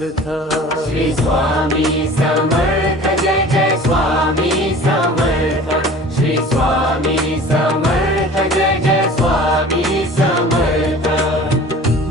Samarth. Shri Swami Samarth, Jai Jai Swami Samarth. Shri Swami Samarth, Jai Jai Swami Samarth.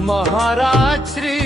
Maharaj Shri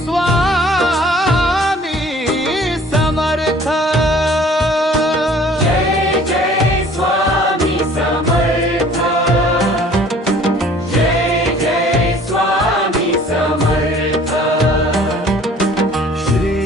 Swami Samarth. Jai Jai Swami Samarth. Jai Jai Swami Samarth. Shri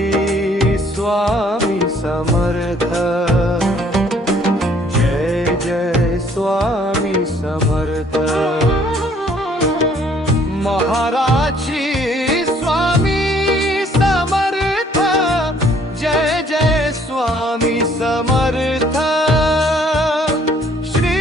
Swami Samarth. Jai Jai Swami Samarth. Maharaj Shri Swami Samarth. Jai Jai Swami Samarth. Shri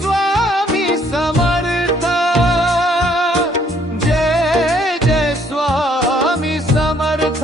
Swami Samarth. Jai Jai Swami Samarth.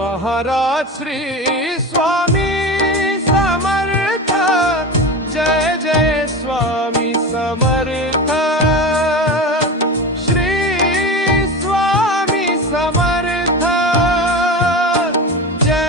Maharaj Shri Swami Samarth. Jai Jai Swami Samarth. Shri Swami Samarth. Jai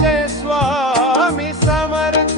Jai Swami Samarth.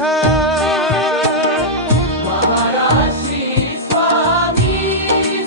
Maharaj Shri Swami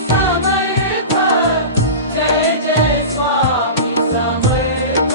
Samarth. Jai Jai Swami Samarth.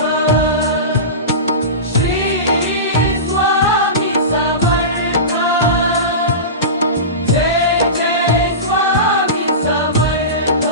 Shri Swami Samarth. Jai Jai Swami Samarth.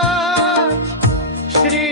Maharaj Shri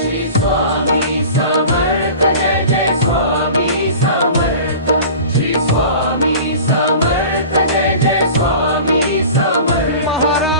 Shri Swami Samarth, Jai Jai Swami Samarth. Shri Swami Samarth, Jai Jai Swami Samarth. Maharaj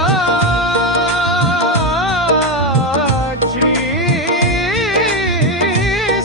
Shri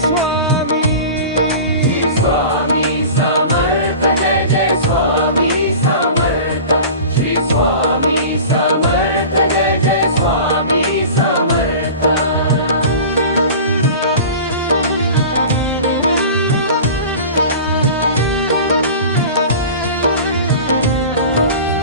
Swami Swami Samarth, Jai Jai Swami Samarth. Shri Swami Samarth, Jai Jai Swami Samarth.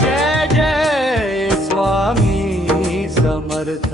Jai Jai Swami Samarth.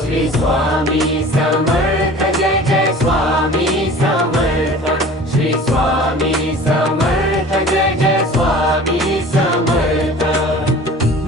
Shri Swami Samarth, Jai Jai Swami Samarth. Shri Swami Samarth, Jai Jai Swami Samarth.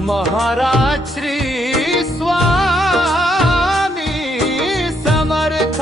Maharaj Shri Swami Samarth.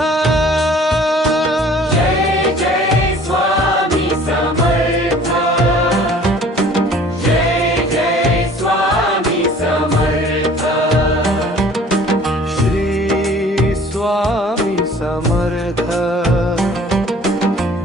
Jai Jai Swami Samarth. Jai Jai Swami Samarth. Shri Swami Samarth.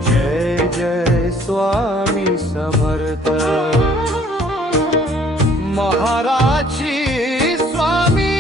Jai Jai Swami Samarth. Maharaj Shri Swami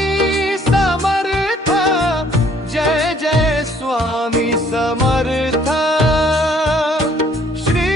Samarth. Jai Jai Swami Samarth. Shri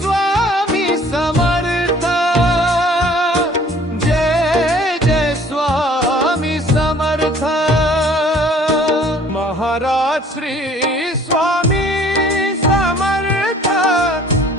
Swami Samarth. Jai Jai Swami Samarth. Maharaj Shri Swami Samarth.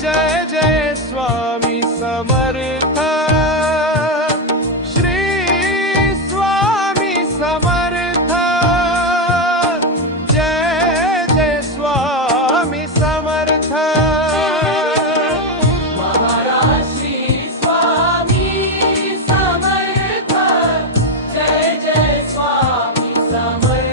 Jai Jai Swami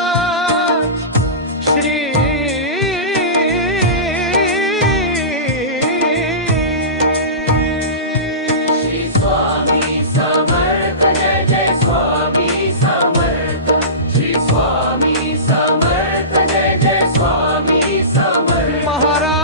Maharaj Shri Shri Swami Samarth Jai Jai Swami Samarth Shri Swami Samarth Jai Jai Swami Samarth Maharaj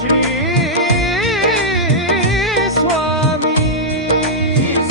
Shri Swami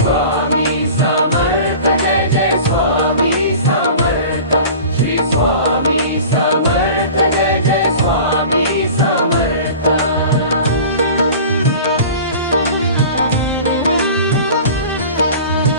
Swami Samarth Jai Jai Swami Samarth Shri Swami Samarth Jai Jai Swami Samarth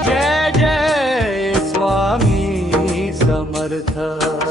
Jai Jai Swami Samarth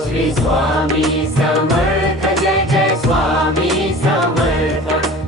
Shri Swami Samarth Jai Jai Swami Samarth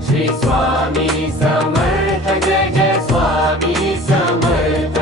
Shri Swami Samarth Jai Jai Swami Samarth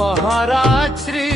Maharaj Shri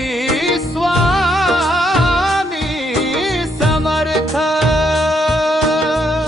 Swami Samarth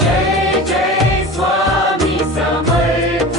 Jai Jai Swami Samarth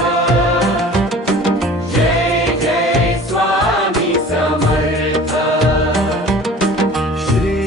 Jai Jai Swami Samarth Shri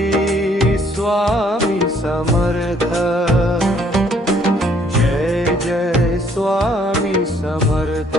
Swami Samarth Jai Jai Swami Samarth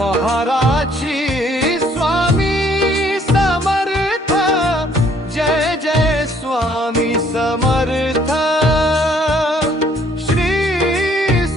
Maharaj Shri Swami Samarth Jai Jai Swami Samarth Shri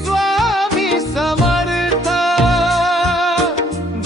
Swami Samarth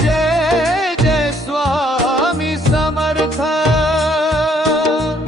Jai Jai Swami Samarth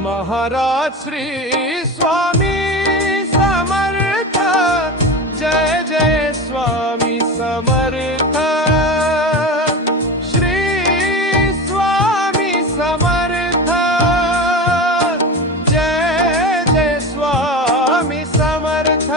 Maharaj Shri Swami Samarth Jai Jai Swami Samarth Shri Swami Samarth Jai Jai Swami Samarth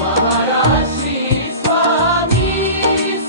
Maharaj Shri Swami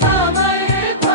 Samarth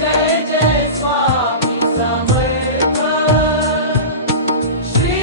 Jai Jai Swami Samarth Shri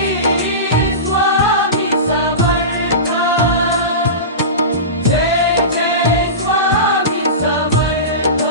Swami Samarth Jai Jai Swami Samarth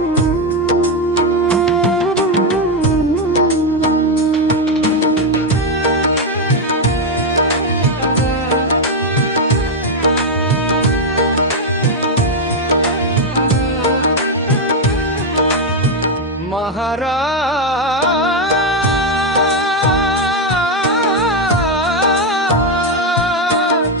Maharaj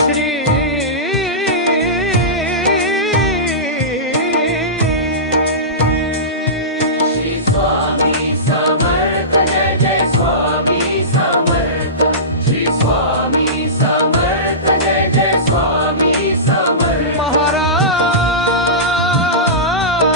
Shri Shri Swami Samarth Jai Jai Swami Samarth Shri Swami Samarth Jai Jai Swami Samarth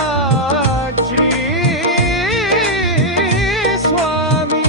Maharaj Shri Swami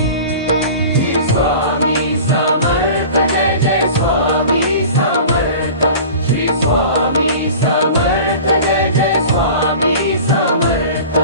Swami Samarth Jai Jai Swami Samarth Shri Swami Samarth Jai Jai Swami Samarth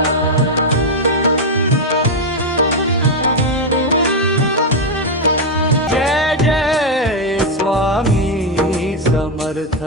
Jai Jai Swami Samarth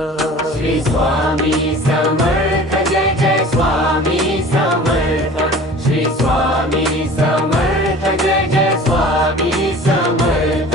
Shri Swami Samarth Jai Jai Swami Samarth Shri Swami Samarth Jai Jai Swami Samarth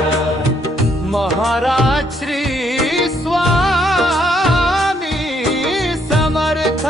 Maharaj Shri Swami Samarth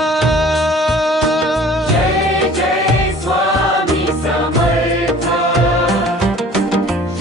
Jai Jai Swami Samarth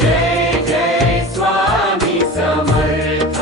Jai Jai Swami Samarth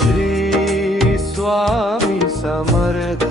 Shri Swami Samarth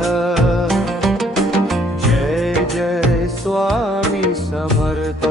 Jai Jai Swami Samarth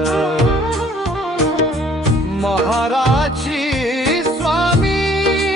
Maharaj Shri Swami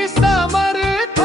Samarth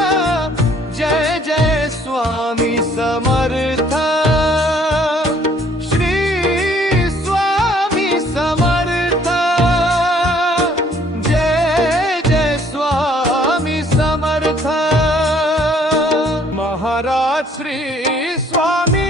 Jai Jai Swami Samarth Shri Swami Samarth Jai Jai Swami Samarth Maharaj Shri Swami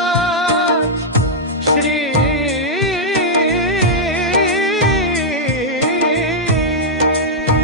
Maharaj Shri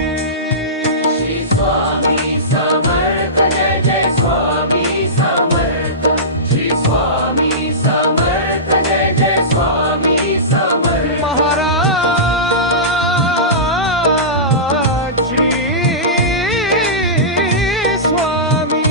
Shri Swami Samarth Jai Jai Swami Samarth Shri Swami Samarth Jai Jai Swami Samarth Maharaj Shri Swami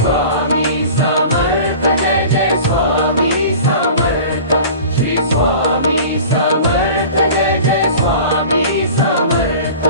Swami Samarth Jai Jai Swami Samarth Shri Swami Samarth Jai Jai Swami Samarth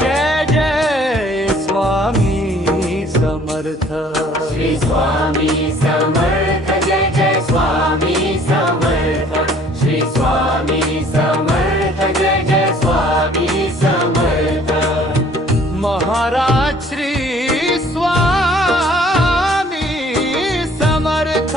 Jai Jai Swami Samarth Shri Swami Samarth Jai Jai Swami Samarth Shri Swami Samarth Jai Jai Swami Samarth Maharaj Shri Swami Samarth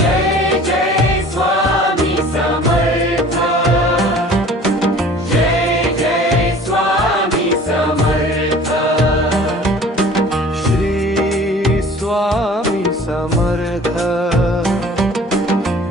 Jai Jai Swami Samarth Jai Jai Swami Samarth Shri Swami Samarth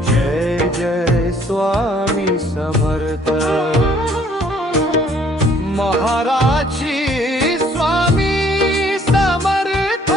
Jai Jai Swami Samarth Maharaj Shri Swami Samarth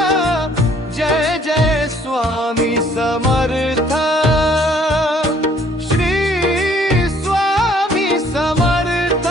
Jai Jai Swami Samarth Shri Swami Samarth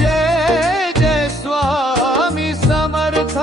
Jai Jai Swami Samarth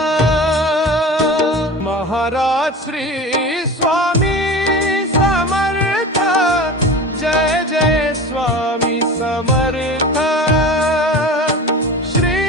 Maharaj Shri Swami Samarth Jai Jai Swami Samarth Shri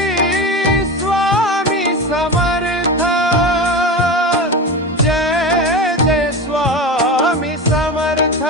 Swami Samarth Jai Jai Swami Samarth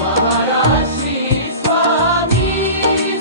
Maharaj Shri Swami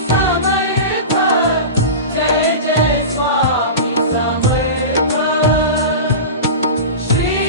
Samarth Jai Jai Swami Samarth Shri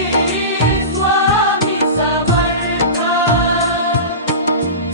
Swami Samarth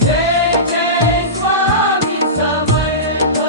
Jai Jai Swami Samarth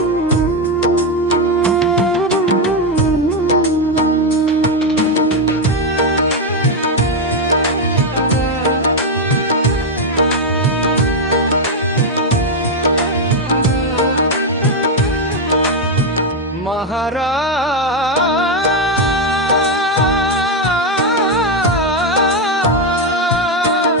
Maharaj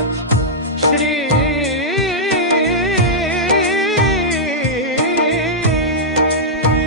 Shri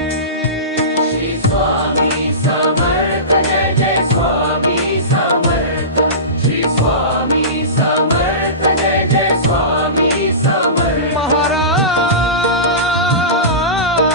Shri Swami Samarth Jai Jai Swami Samarth Shri Swami Samarth Jai Jai Swami Samarth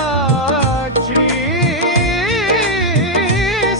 Maharaj Shri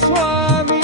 Swami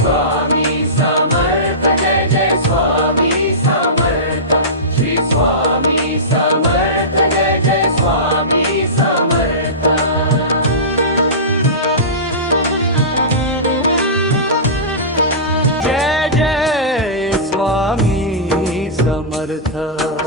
Swami Samarth Jai Jai Swami Samarth Shri Swami Samarth Jai Jai Swami Samarth Jai Jai Swami Samarth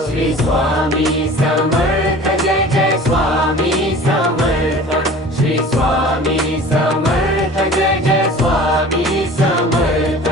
Shri Swami Samarth Jai Jai Swami Samarth Shri Swami Samarth Jai Jai Swami Samarth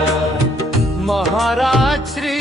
Maharaj Shri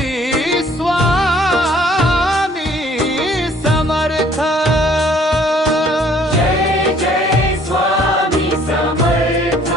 Swami Samarth Jai Jai Swami Samarth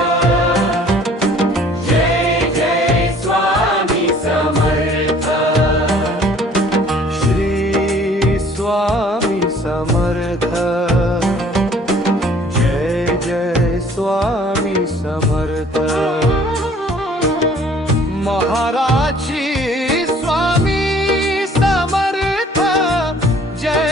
Jai Jai Swami Samarth Shri Swami Samarth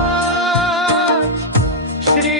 Maharaj Shri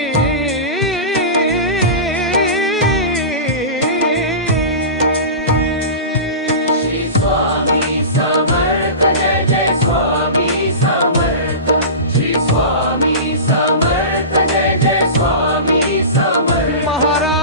Shri Swami Samarth Jai Jai Swami Samarth Shri Swami Samarth Jai Jai Swami Samarth Maharaj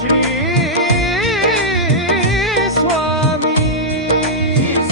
Shri Swami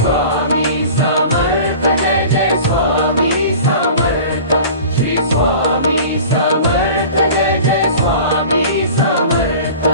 Swami Samarth Jai Jai Swami Samarth Shri Swami Samarth Jai Jai Swami Samarth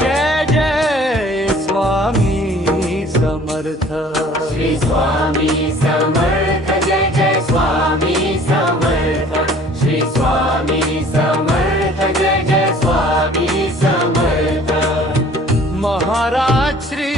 Jai Jai Swami Samarth Shri Swami Samarth Jai Jai Swami Samarth Shri Swami Samarth Jai Jai Swami Samarth Maharaj Shri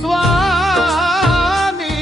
Swami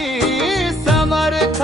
Samarth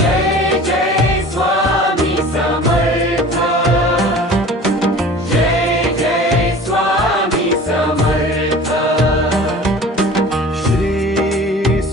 Jai Jai Swami Samarth Jai Jai Swami Samarth Shri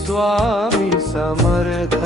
Swami Samarth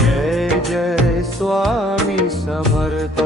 Jai Jai Swami Samarth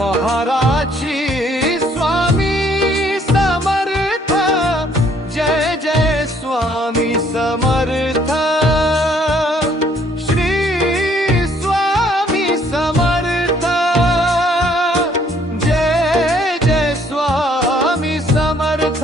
Maharaj Shri Swami Samarth Jai Jai Swami Samarth Shri Swami Samarth Jai Jai Swami Samarth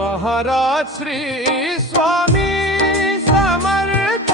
Maharaj Shri Swami Samarth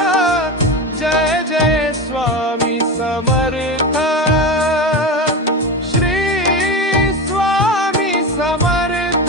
Jai Jai Swami Samarth Shri Swami Samarth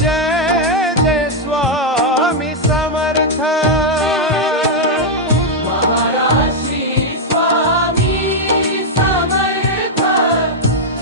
Jai Jai Swami Samarth Maharaj Shri Swami Samarth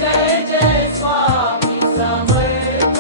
Jai Jai Swami Samarth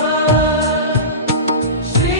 Shri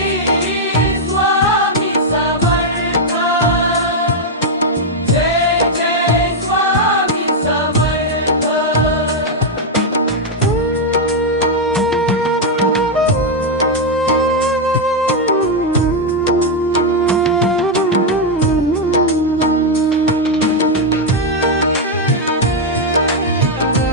Swami Samarth Jai Jai Swami Samarth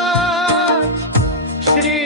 Maharaj Shri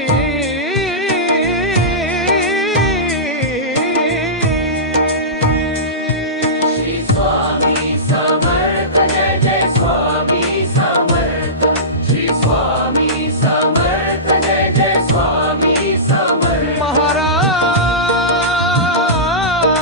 Shri Swami Samarth Jai Jai Swami Samarth Shri Swami Samarth Jai Jai Swami Samarth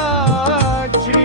Maharaj Shri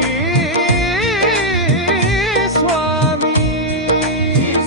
Swami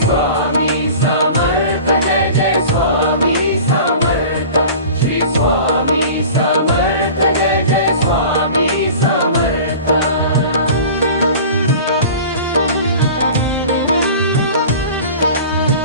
Swami Samarth Jai Jai Swami Samarth Shri Swami Samarth Jai Jai Swami Samarth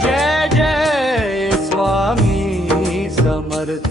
Jai Jai Swami Samarth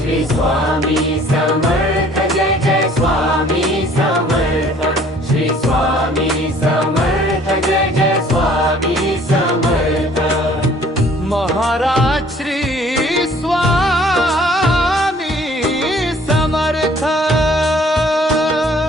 Shri Swami Samarth Jai Jai Swami Samarth Shri Swami Samarth Jai Jai Swami Samarth Maharaj Shri Swami Samarth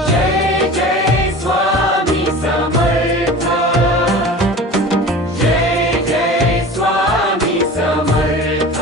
Jai Jai Swami Samarth Jai Jai Swami Samarth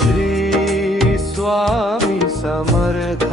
Shri Swami Samarth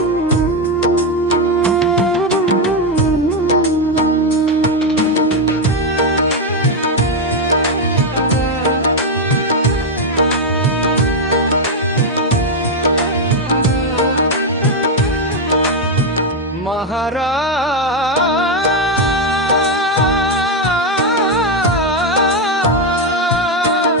Maharaj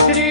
Shri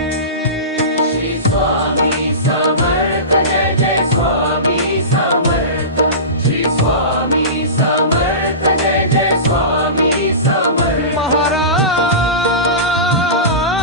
Shri Swami Samarth Jai Jai Swami Samarth Shri Swami Samarth Jai Jai Swami Samarth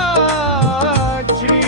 Maharaj Shri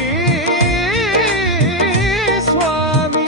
Swami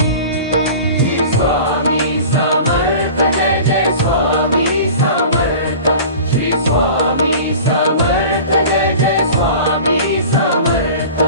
Swami Samarth Jai Jai Swami Samarth Shri Swami Samarth Jai Jai Swami Samarth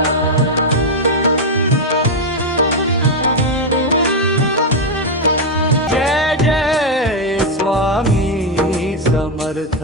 Jai Jai Swami Samarth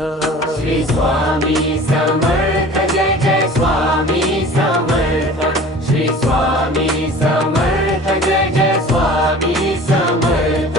Shri Swami Samarth Jai Jai Swami Samarth Shri Swami Samarth Jai Jai Swami Samarth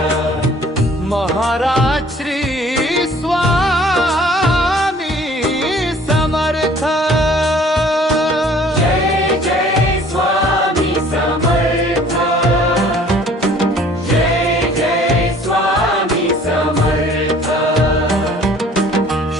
Maharaj Shri Swami Samarth Jai Jai Swami Samarth Jai Jai Swami Samarth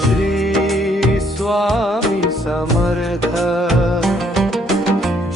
Shri Swami Samarth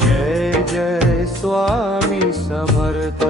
Jai Jai Swami Samarth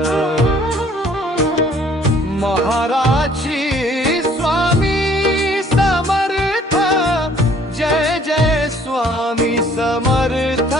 Maharaj Shri Swami Samarth Jai Jai Swami Samarth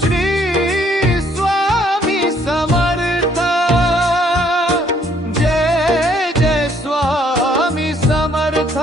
Shri Swami Samarth Jai Jai Swami Samarth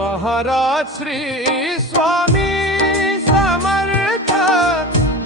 Maharaj Shri Swami Samarth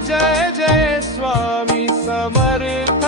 Jai Jai Swami Samarth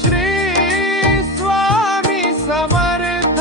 Shri Swami Samarth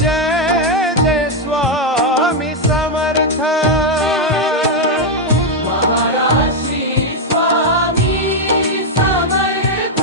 Jai Jai Swami Samarth Maharaj Shri Swami Samarth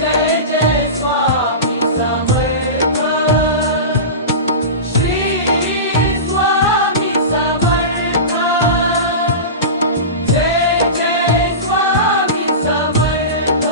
Jai Jai Swami Samarth Shri Swami Samarth Jai Jai Swami Samarth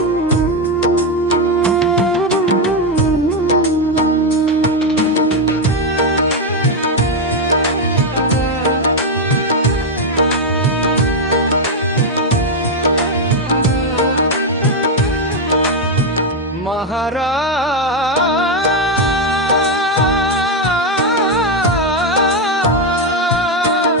Maharaj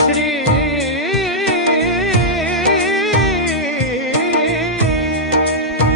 Shri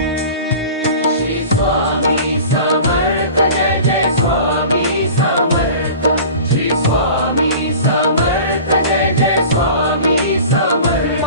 Shri Swami Samarth Jai Jai Swami Samarth Shri Swami Samarth Jai Jai Swami Samarth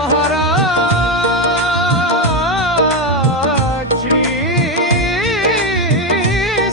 Maharaj Shri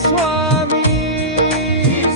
Swami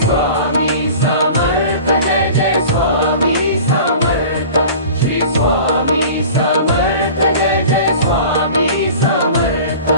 Swami Samarth Jai Jai Swami Samarth Shri Swami Samarth Jai Jai Swami Samarth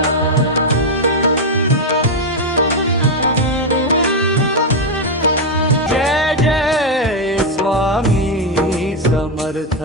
Jai Jai Swami Samarth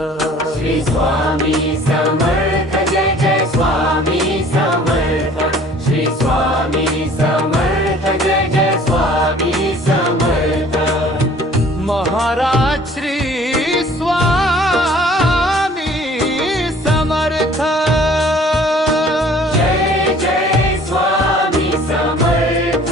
Shri Swami Samarth Jai Jai Swami Samarth Shri Swami Samarth Jai Jai Swami Samarth Maharaj Shri Swami Samarth Jai Jai Swami Samarth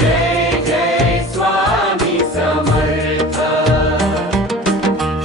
Jai Jai Swami Samarth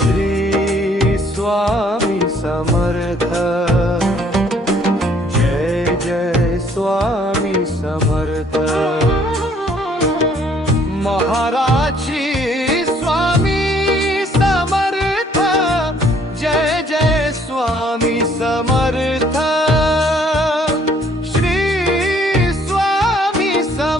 Shri Swami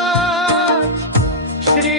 Maharaj Shri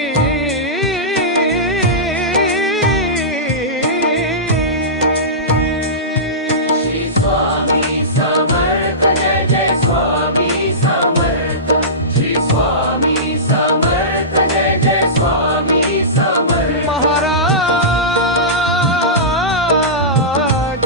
Shri Swami Samarth Jai Jai Swami Samarth Shri Swami Samarth Jai Jai Swami Samarth Maharaj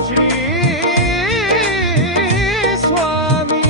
Shri Swami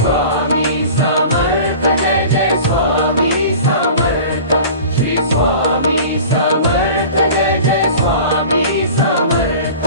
Swami Samarth Jai Jai Swami Samarth Shri Swami Samarth Jai Jai Swami Samarth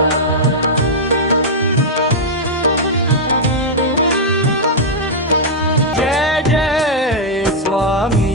Jai Jai Swami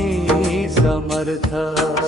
Samarth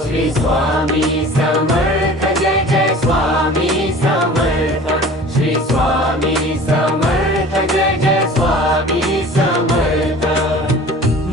Shri Swami Samarth Jai Jai Swami Samarth Shri Swami Samarth Jai Jai Swami Samarth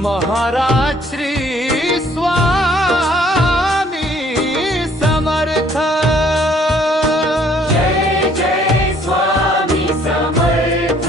Maharaj Shri Swami Samarth Jai Jai Swami Samarth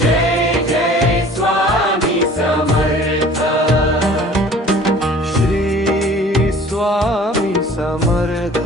Jai Jai Swami Samarth Shri Swami Samarth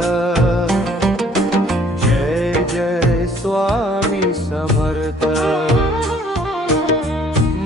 Jai Jai Swami Samarth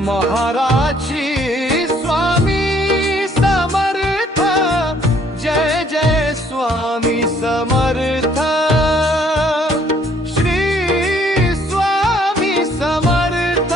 Maharaj Shri Swami Samarth Jai Jai Swami Samarth Shri Swami Samarth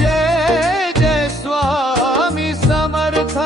Jai Jai Swami Samarth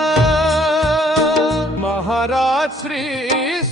Maharaj Shri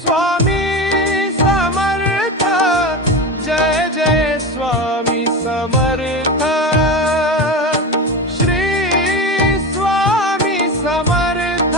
Swami Samarth Jai Jai Swami Samarth Shri Swami Samarth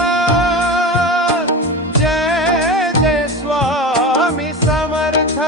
Jai Jai Swami Samarth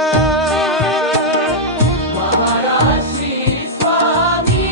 Maharaj Shri Swami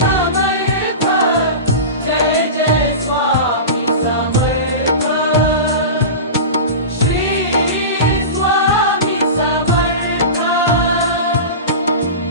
Samarth Jai Jai Swami Samarth Shri Swami Samarth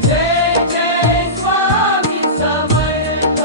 Jai Jai Swami Samarth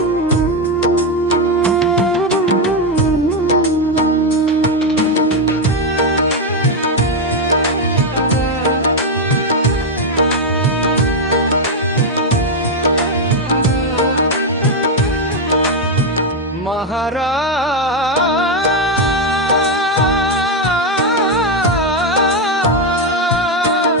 Maharaj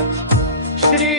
Shri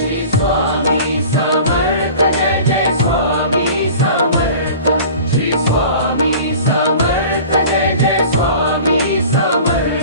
Shri Swami Samarth Jai Jai Swami Samarth Shri Swami Samarth Jai Jai Swami Samarth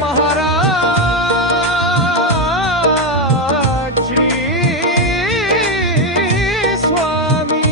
Maharaj Shri Swami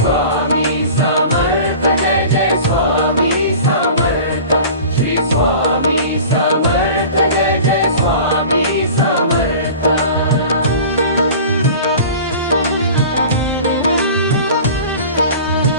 Swami Samarth Jai Jai Swami Samarth Shri Swami Samarth Jai Jai Swami Samarth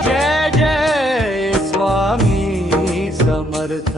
Jai Jai Swami Samarth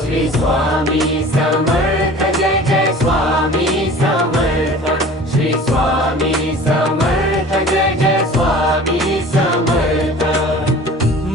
Shri Swami Samarth Jai Jai Swami Samarth Shri Swami Samarth Jai Jai Swami Samarth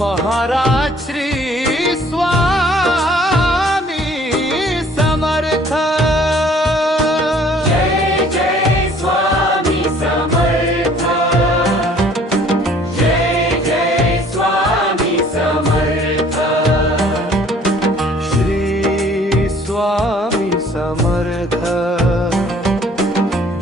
Maharaj Shri Swami Samarth Jai Jai Swami Samarth Jai Jai Swami Samarth Shri Swami Samarth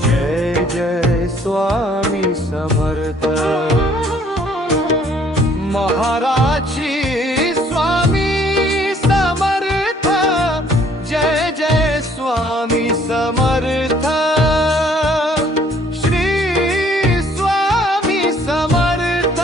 Jai Jai Swami Samarth Maharaj Shri Swami Samarth Jai Jai Swami Samarth Shri Swami Samarth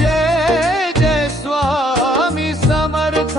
Jai Jai Swami Samarth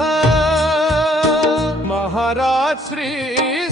Maharaj Shri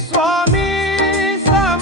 Swami Samarth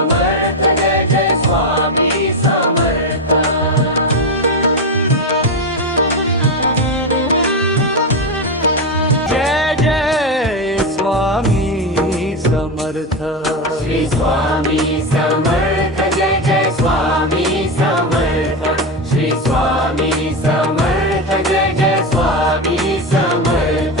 Swami Samarth Jai Jai Swami Samarth Shri Swami Samarth Jai Jai Swami Samarth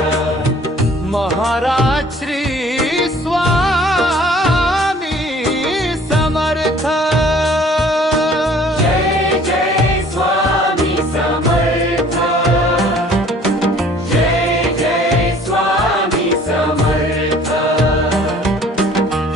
Maharaj Shri Swami Samarth Jai Jai Swami Samarth Jai Jai Swami Samarth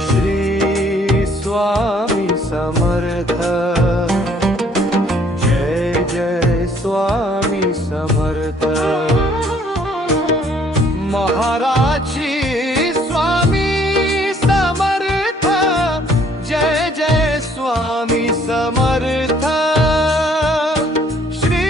Shri Swami Samarth Jai Jai Swami Samarth Maharaj Shri Swami Samarth Jai Jai Swami Samarth Shri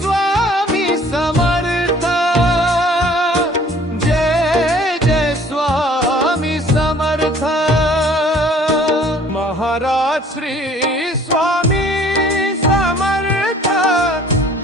Swami Samarth Jai Jai Swami Samarth Maharaj Shri Swami Samarth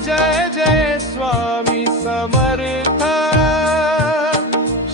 Jai Jai Swami Samarth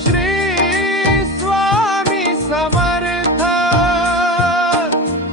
Shri Swami Samarth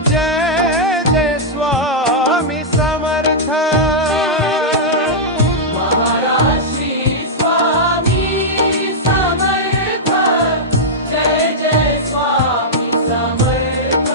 Jai Jai Swami Samarth Maharaj Shri Swami Samarth Jai Jai Swami Samarth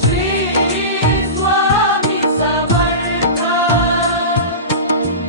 Shri Swami Samarth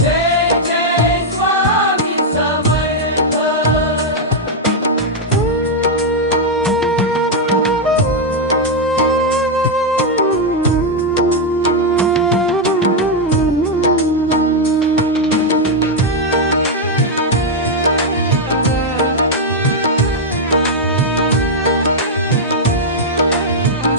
Jai Jai Swami Samarth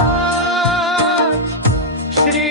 Maharaj Shri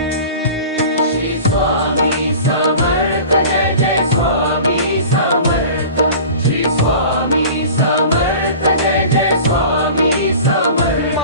Shri Swami Samarth Jai Jai Swami Samarth Shri Swami Samarth Jai Jai Swami Samarth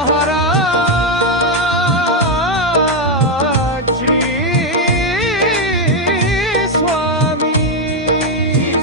Maharaj Shri Swami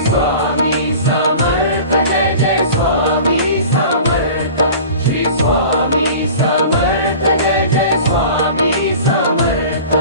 Swami Samarth Jai Jai Swami Samarth Shri Swami Samarth Jai Jai Swami Samarth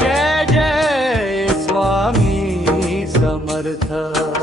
Jai Jai Swami Samarth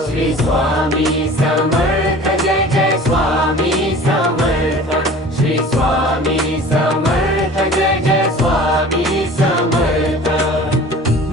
Shri Swami Samarth Jai Jai Swami Samarth Shri Swami Samarth Jai Jai Swami Samarth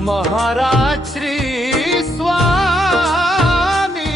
Maharaj Shri Swami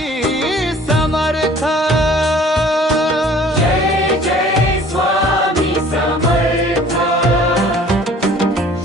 Samarth Jai Jai Swami Samarth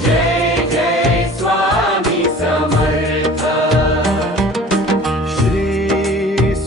Jai Jai Swami Samarth Shri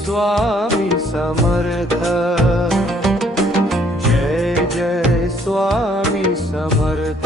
Swami Samarth Jai Jai Swami Samarth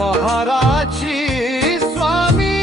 Maharaj Shri Swami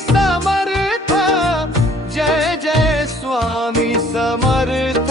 Samarth Jai Jai Swami Samarth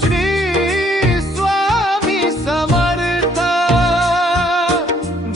Shri Swami Samarth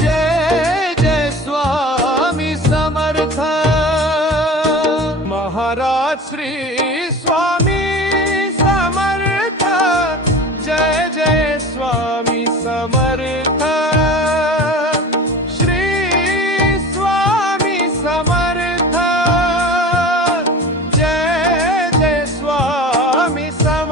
Jai Jai Swami Samarth Maharaj Shri Swami Samarth Jai Jai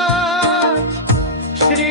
Maharaj Shri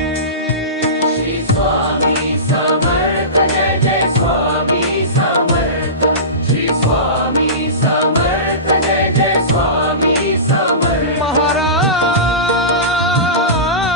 Shri Swami Samarth Jai Jai Swami Samarth Shri Swami Samarth Jai Jai Swami Samarth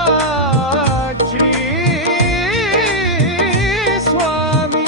Maharaj Shri Swami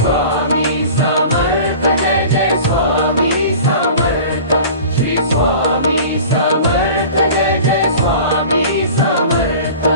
Swami Samarth Jai Jai Swami Samarth Shri Swami Samarth Jai Jai Swami Samarth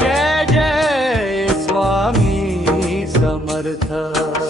Jai Jai Swami Samarth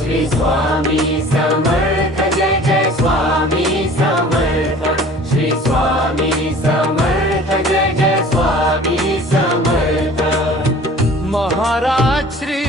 Shri Swami Samarth Jai Jai Swami Samarth Shri Swami Samarth Jai Jai Swami Samarth Maharaj Shri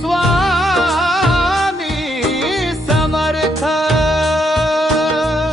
Swami Samarth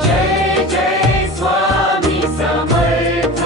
Jai Jai Swami Samarth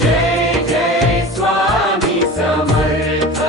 Jai Jai Swami Samarth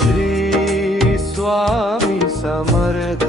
Shri Swami Samarth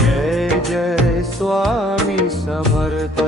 Jai Jai Swami Samarth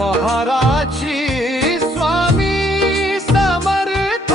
Maharaj Shri Swami Samarth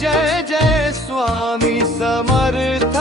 Jai Jai Swami Samarth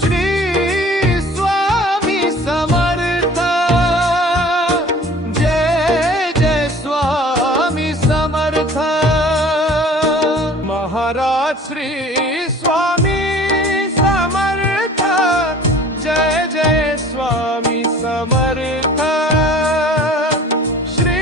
Shri Swami Samarth Jai Jai Swami Samarth Maharaj Shri Swami Samarth Jai Jai Swami Samarth Shri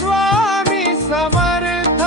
Swami Samarth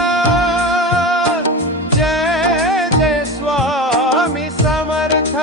Jai Jai Swami Samarth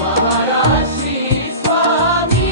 Maharaj Shri Swami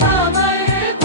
Samarth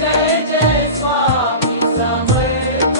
Jai Jai Swami Samarth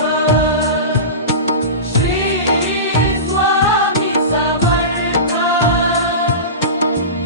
Shri Swami Samarth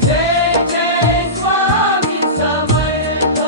Jai Jai Swami Samarth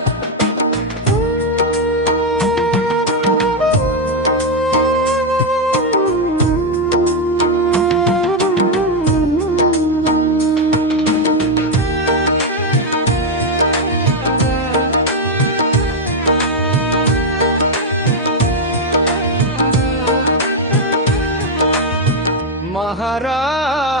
Maharaj